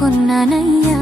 నమ్ముకున్నానయ్యా.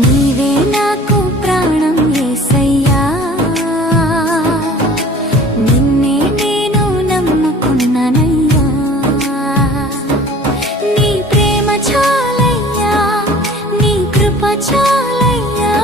నీవే నాకు ప్రాణం యేసయ్యా, నిన్నే నేను నమ్ముకున్నానయ్యా. నీ ప్రేమ చాలయ్యా, నీ కృప చాలయ్యా,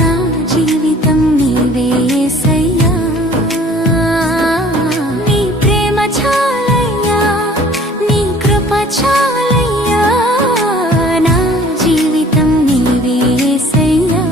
నా జీవితం నీవే యేసయ్యా. నీ ప్రేమ చాలయ్యా, నీ కృప చాలయ్యా, నా జీవితం నీవే యేసయ్యా.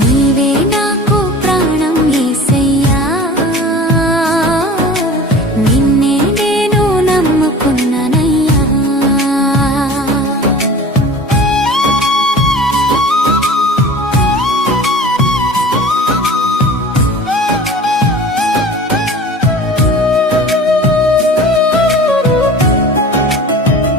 నీవే నాకు ప్రాణం యేసయ్యా, నిన్నే నేను నమ్ముకున్నానయ్యా.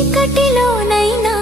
చీకటిలోనైనా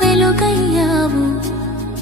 వెలుగయ్యావు,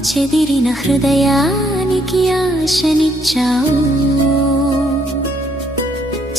చెదిరిన హృదయానికి ఆశనిచ్చావు.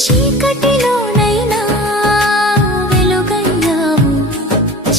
చీకటిలోనైనా వెలుగయ్యావు,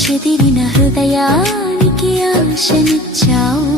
చెదిరిన హృదయానికి ఆశనిచ్చావు.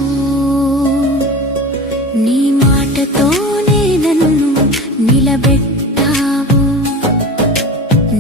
నీ మాటతోనే నన్ను నిలబెట్టావు,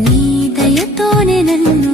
నీ దయతోనే నన్ను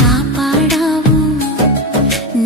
కాపాడావు.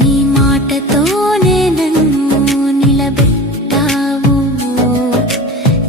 నీ మాటతోనే నన్ను నిలబెట్టావు,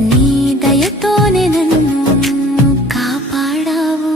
నీ దయతోనే నన్ను కాపాడావు.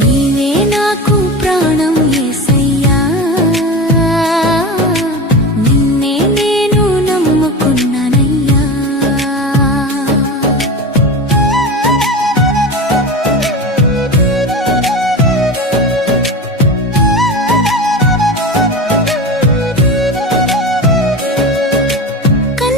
నీవే నాకు ప్రాణం యేసయ్యా, నిన్నే నేను నమ్ముకున్నానయ్యా.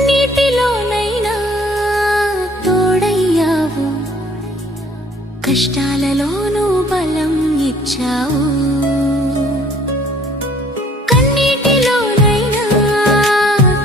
కన్నీటిలోనైనా తోడయ్యావు, కష్టాలలోనూ బలం ఇచ్చావు. కన్నీటిలోనైనా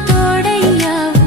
తోడయ్యావు,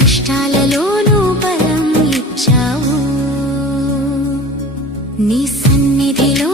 కష్టాలలోనూ బలం ఇచ్చావు. నీ సన్నిధిలో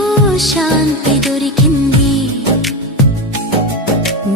శాంతి దొరికింది,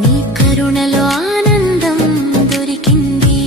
నీ కరుణలో ఆనందం దొరికింది.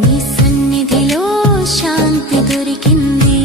నీ సన్నిధిలో శాంతి దొరికింది,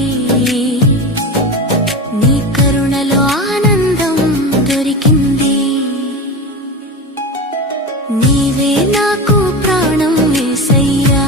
నీ కరుణలో ఆనందం దొరికింది. నీవే నాకు ప్రాణం యేసయ్యా,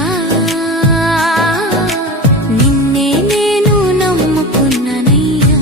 నిన్నే నేను నమ్ముకున్నానయ్యా.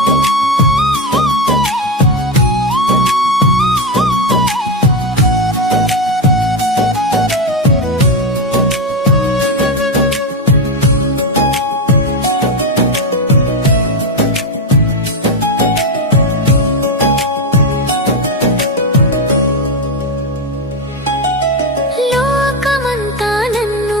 లోకమంతా నన్ను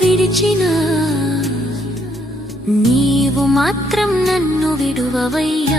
విడిచినా, నీవు మాత్రం నన్ను విడువవయ్యా.